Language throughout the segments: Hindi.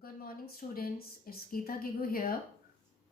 Good morning, students. It's Geeta Gigu here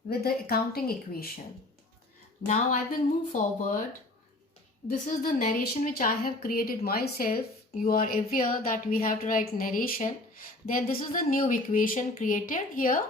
with the accounting equation. Now I will move forward. This is the narration which I have created myself. You are aware that we have to write narration. Then this is the new equation created here.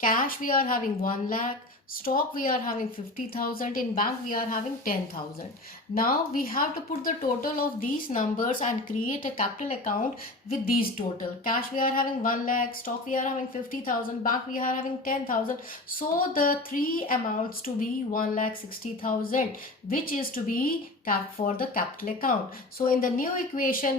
Cash we are having 1 lakh. Stock we are having 50,000. In bank we are having 10,000. Now we have to put the total of these numbers and create a capital account with these total. Cash we are having 1 lakh. Stock we are having 50,000. Bank we are having 10,000. So the three amounts to be 1,60,000, which is to be kept for the capital account. So in the new equation,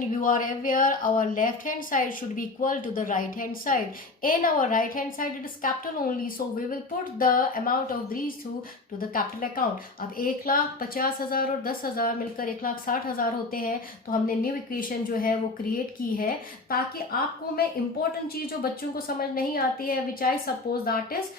you are aware our left hand side should be equal to the right hand side. In our right hand side it is capital only, so we will put the amount of these two to the capital account. अब 1,50,000 और 10,000 मिलकर 1,60,000 होते हैं. तो हमने न्यू इक्वेशन जो है वो क्रिएट की है ताकि आपको मैं इंपॉर्टेंट चीज जो बच्चों को समझ नहीं आती है, which I suppose that is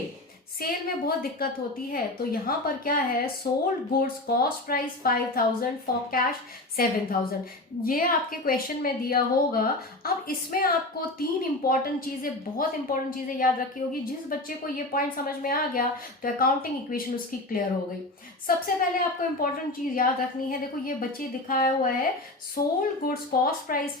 sale में बहुत दिक्कत होती है. तो यहां पर क्या है, sold goods cost price 5,000 for cash 7,000. ये आपके क्वेश्चन में दिया होगा. अब इसमें आपको तीन इंपॉर्टेंट चीजें, बहुत इंपॉर्टेंट चीजें याद रखी होगी. जिस बच्चे को ये पॉइंट समझ में आ गया तो अकाउंटिंग इक्वेशन उसकी क्लियर हो गई. सबसे पहले आपको इंपॉर्टेंट चीज याद रखनी है. देखो ये बच्चे दिखाया हुआ है sold goods cost price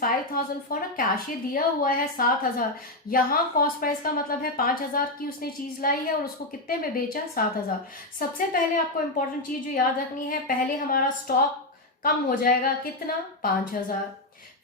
5,000 for a cash, ये दिया हुआ है 7,000. यहाँ कॉस्ट प्राइस का मतलब है 5,000 की उसने चीज लाई है और उसको कितने में बेचा, 7,000. सबसे पहले आपको इंपॉर्टेंट चीज जो याद रखनी है, पहले हमारा स्टॉक कम हो जाएगा कितना, 5,000.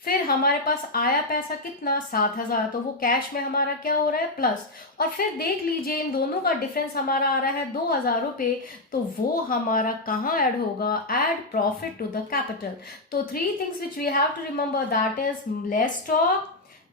फिर हमारे पास आया पैसा कितना, 7,000, तो वो कैश में हमारा क्या हो रहा है, प्लस. और फिर देख लीजिए इन दोनों का डिफरेंस हमारा आ रहा है 2,000 रुपए. तो वो हमारा कहाँ ऐड होगा, add profit to the capital. तो three things which we have to remember, that is less stock,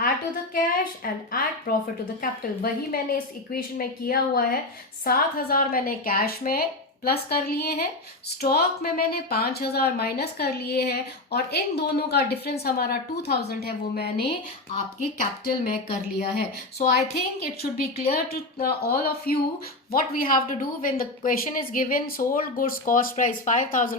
add to the cash and add profit to the capital. वही मैंने इस इक्वेशन में किया हुआ है. 7,000 मैंने कैश में प्लस कर लिए हैं, स्टॉक में मैंने 5,000 माइनस कर लिए हैं, और इन दोनों का डिफरेंस हमारा 2,000 है, वो मैंने आपके कैपिटल में कर लिया है. So I think it should be clear to all of you what we have to do when the question is given sold goods cost price 5,000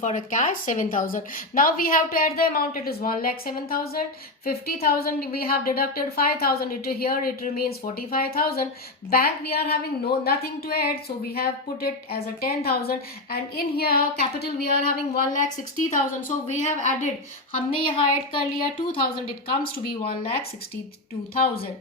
for a cash 7,000. Now we have to add the amount. It is 1,07,000. 50,000 we have deducted 5,000. Here it remains 45,000. Bank we are having nothing to add, so we have put it as a 10,000. And in here capital we are having 1,60,000. So we have added, हमने यहाँ add कर लिया 2,000. It comes to be 1,62,000.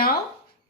Now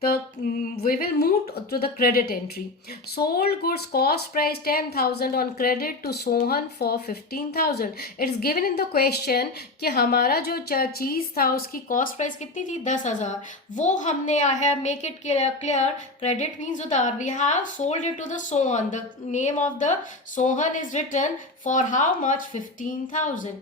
we will move to the credit entry. Sold goods cost price 10,000 on credit to Sohan for 15,000. It's given in the question कि हमारा जो चीज था उसकी कॉस्ट प्राइस कितनी थी, 10,000. वो हमने आया make it clear, credit means उधार. We have sold it to the Sohan. The name of the Sohan is written for how much, 15,000.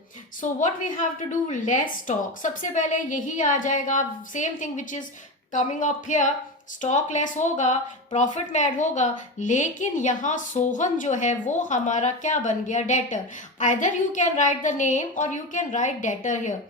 So what we have to do, less stock. सबसे पहले यही आ जाएगा, same thing which is coming up here. Stock less होगा, प्रॉफिट में ऐड होगा, लेकिन यहां सोहन जो है वो हमारा क्या बन गया, debtor. Either you can write the name और you can write debtor here.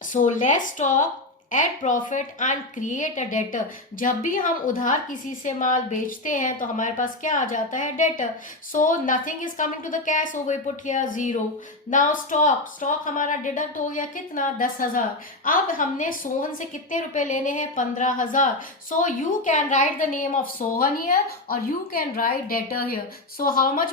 So less stock, add profit and create a debtor. जब भी हम उधार किसी से माल बेचते हैं तो हमारे पास क्या आ जाता है, debtor. So nothing is coming to the cash, so we put here 0. Now stock हमारा डिडक्ट हो गया कितना, 10,000. अब हमने सोहन से कितने रुपए लेने हैं, 15,000. So you can write the name of Sohan here और you can write debtor here. So how much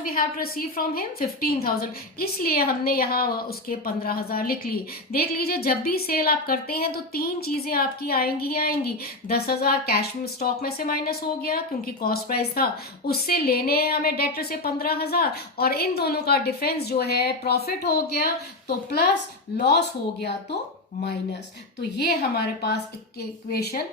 we have to receive from him, 15,000. इसलिए हमने यहाँ उसके 15,000 लिख लिए. देख लीजिए जब भी सेल आप करते हैं तो तीन चीजें आपकी आएंगी ही आएंगी. 10,000 कैश में स्टॉक में से माइनस हो गया क्योंकि कॉस्ट प्राइस था, उससे लेने हैं हमें डेटर से 15,000, और इन दोनों का डिफरेंस जो है प्रॉफिट हो गया तो प्लस, लॉस हो गया तो माइनस. तो ये हमारे पास इक्वेशन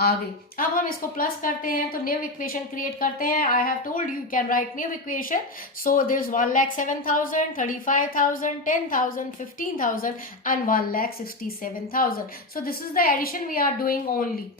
आ गई. अब हम इसको प्लस करते हैं तो न्यू इक्वेशन क्रिएट करते हैं. I have told you can right new equation. So this 1,07,000, 35,000, 10,000, 15,000 and 1,67,000. So this is the addition we are doing only.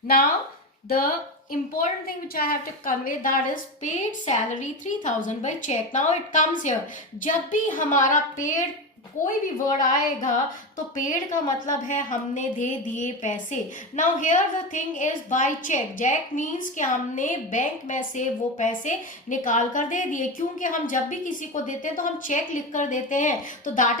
Now the important thing which I have to convey, that is paid salary 3,000 by check. Now it comes here. जब भी हमारा paid कोई भी वर्ड आएगा तो पेड का मतलब है हमने दे दिए पैसे. Now here the thing is by cheque. Cheque means कि हमने बैंक में से वो पैसे निकाल कर दे दिए, क्योंकि हम जब भी किसी को देते हैं तो हम चेक लिख कर देते हैं, तो that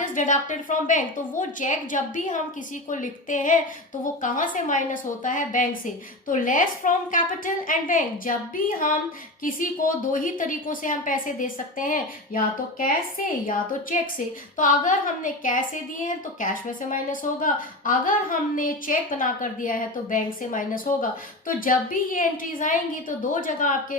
is deducted from bank. तो वो चेक जब भी हम किसी को लिखते हैं तो वो कहां से माइनस होता है? बैंक से. तो less from capital and bank. जब भी हम किसी को दो ही तरीकों से हम पैसे दे सकते हैं, या तो कैश से या तो चेक से. तो अगर हमने कैश से दिए हैं तो कैश में से माइनस होगा, अगर हमने चेक बनाकर दिया है तो बैंक से माइनस होगा. तो जब भी ये एंट्रीज आएंगी तो दो जगह आपके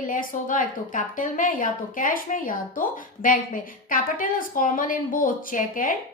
लेस होगा, एक तो कैपिटल में या तो कैश में या तो बैंक में. Capital is common in both cheque and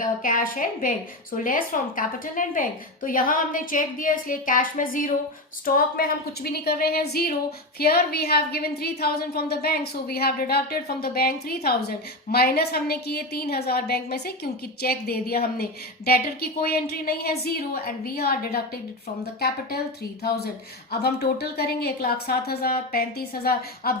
cash and bank. So less from capital and bank. तो यहां हमने चेक दिया इसलिए कैश में 0, स्टॉक में हम कुछ भी नहीं कर रहे हैं 0. Here we have given 3000 from the bank, so we have deducted from the bank 3000. Minus हमने किए 3000 बैंक में से, क्योंकि चेक दे दिया हमने. डेटर की कोई एंट्री नहीं है 0, and we are deducted from the capital 3000. अब हम टोटल करेंगे 1,07,000, 35,000. अब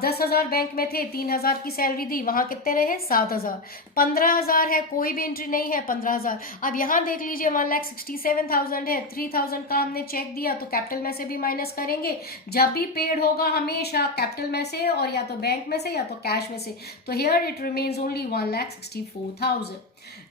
10,000 बैंक में थे, 3,000 की सैलरी दी, वहां कितने रहे? 7,000. 15,000 है, कोई भी एंट्री नहीं है, 15,000. अब यहां देख लीजिए 1,67,000 है, 3,000 का हमने चेक दिया तो कैपिटल में से भी माइनस करेंगे. जब भी पेड होगा हमेशा कैपिटल में से और या तो बैंक में से या तो कैश में से. तो here it remains only 1,64,000.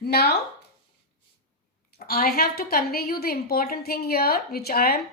Now I have to convey you the important thing here, which I am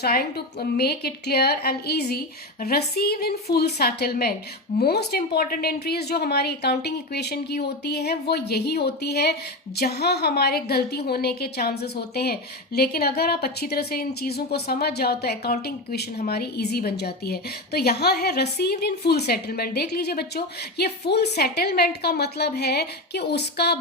trying to make it clear and easy. Receive in full settlement. Most important entries जो हमारी accounting equation की होती है वो यही होती है जहां हमारे गलती होने के chances होते हैं. लेकिन अगर आप अच्छी तरह से इन चीज़ों को समझ जाओ तो accounting equation हमारी easy बन जाती है. तो यहाँ है received in full settlement. देख लीजिए बच्चों, ये full settlement का मतलब है कि उसका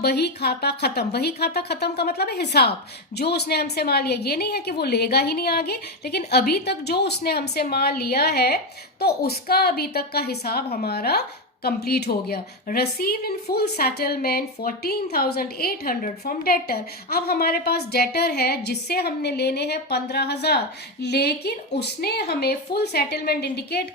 बही खाता खत्म. बही खाता खत्म का मतलब है हिसाब. जो उसने हमसे माल लिया, ये नहीं है कि वो लेगा ही नहीं आगे, लेकिन अभी तक जो उसने हमसे माल लिया है तो उसका अभी तक का हिसाब हमारा कंप्लीट हो गया. Receive in full settlement 14,800 from debtor. अब हमारे पास डेटर है जिससे हमने लेने हैं 15,000, लेकिन उसने हमें फुल सेटलमेंट इंडिकेट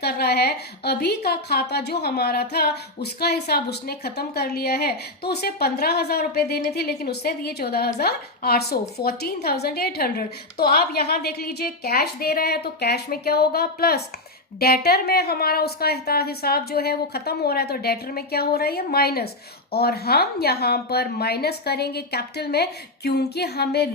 कर रहा है अभी का खाता जो हमारा था उसका हिसाब उसने खत्म कर लिया है. तो उसे 15,000 रुपए देने थे लेकिन उसने दिए 14,800, 14,800. तो आप यहां देख लीजिए कैश दे रहा है तो कैश में क्या होगा? प्लस. डेटर में हमारा उसका हिसाब जो है वो खत्म हो रहा है तो डेटर में क्या हो रहा है? ये माइनस. और हम यहां पर माइनस करेंगे कैपिटल में क्योंकि हमें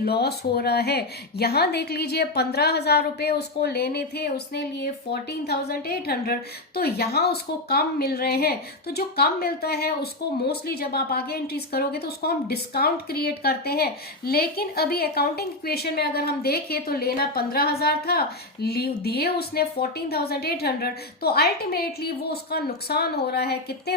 लॉस हो रहा है. यहां देख लीजिए 15,000 रुपए उसको लेने थे, उसने लिए 14,800. तो यहां उसको कम मिल रहे हैं. तो जो कम मिलता है उसको मोस्टली जब आप आगे एंट्रीज करोगे तो उसको हम डिस्काउंट क्रिएट करते हैं. लेकिन अभी अकाउंटिंग इक्वेशन में अगर हम देखें तो लेना 15,000 था, दिए उसने 14,800. तो अल्टीमेटली वो उसका नुकसान हो रहा है कितने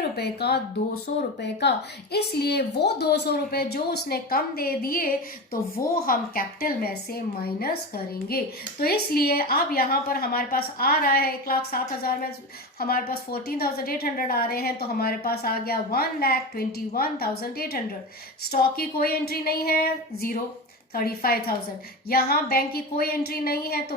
रुपए का? 200 रुपए का. इसलिए वो 200 रुपए जो उसने कम दे दिए तो वो हम कैपिटल में से माइनस करेंगे. तो इसलिए अब यहां पर हमारे पास आ रहा है 1,07,000 में हमारे पास 14,800 आ रहे हैं तो हमारे पास आ गया 1,21,800. स्टॉक की कोई एंट्री नहीं है, 0, 35,000. यहाँ बैंक की कोई एंट्री नहीं है तो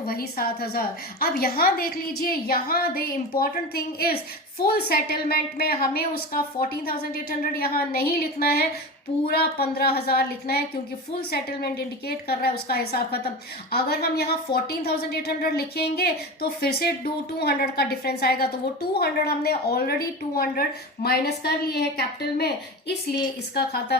वही 7,000. अब यहाँ देख लीजिए, यहाँ the important thing is full settlement में हमें उसका 14,800 यहाँ नहीं लिखना है, पूरा 15,000 लिखना है क्योंकि फुल सेटलमेंट इंडिकेट कर रहा है उसका हिसाब खत्म. अगर हम यहाँ 14,800 लिखेंगे तो फिर से 200 का डिफरेंस आएगा. तो वो 200 हमने ऑलरेडी 200 माइनस कर लिए हैं कैपिटल में, इसलिए इसका खाता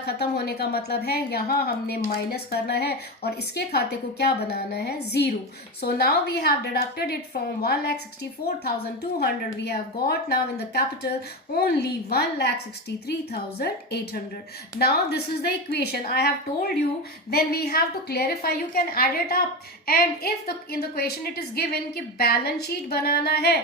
खत्म होने का मतलब है यहाँ हमने माइनस करना है और इसके खाते को क्या बनाना है? 0. So now we have deducted it from 1,64,200. We have got now in the capital only 1,63,800. Now this is the equation I have told you. Then we have to clarify, you can add it up, and if in the question it is given कि balance sheet बनाना है,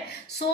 so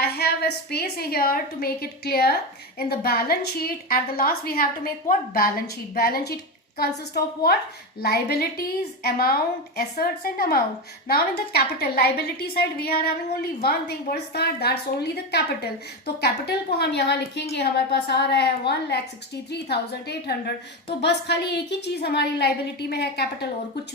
I have a space here to make it clear. In the balance sheet at the last we have to make what? Balance sheet. Balance sheet consists of what? Liabilities, amount, assets and amount. Now in the capital liability side we are having only one thing. What is that? That's only the capital. तो capital को हम यहाँ लिखेंगे, हमारे पास आ रहा है 1,63,800. तो बस खाली एक ही चीज हमारी liability में है, capital, और कुछ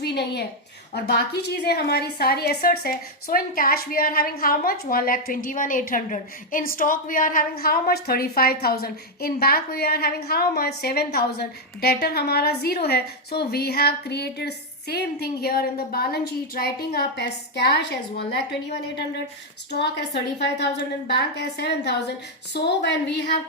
भी नहीं है, और बाकी चीजें हमारी सारी assets है. So in cash we are having how much? 1,21,800. In stock we are having how much? 35,000. In bank we are having how much? 7,000. Debtor हमारा zero है. So we have created same thing here in the balance sheet, writing up as cash as 1,21,800, stock as 35,000 and bank as 7,000. So when we have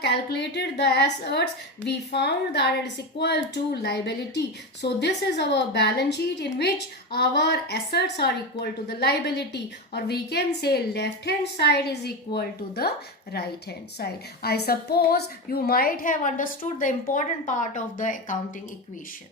calculated the assets, we found that it is equal to liability. So this is our balance sheet in which our assets are equal to the liability, or we can say left hand side is equal to the right hand side. I suppose you might have understood the important part of the accounting equation.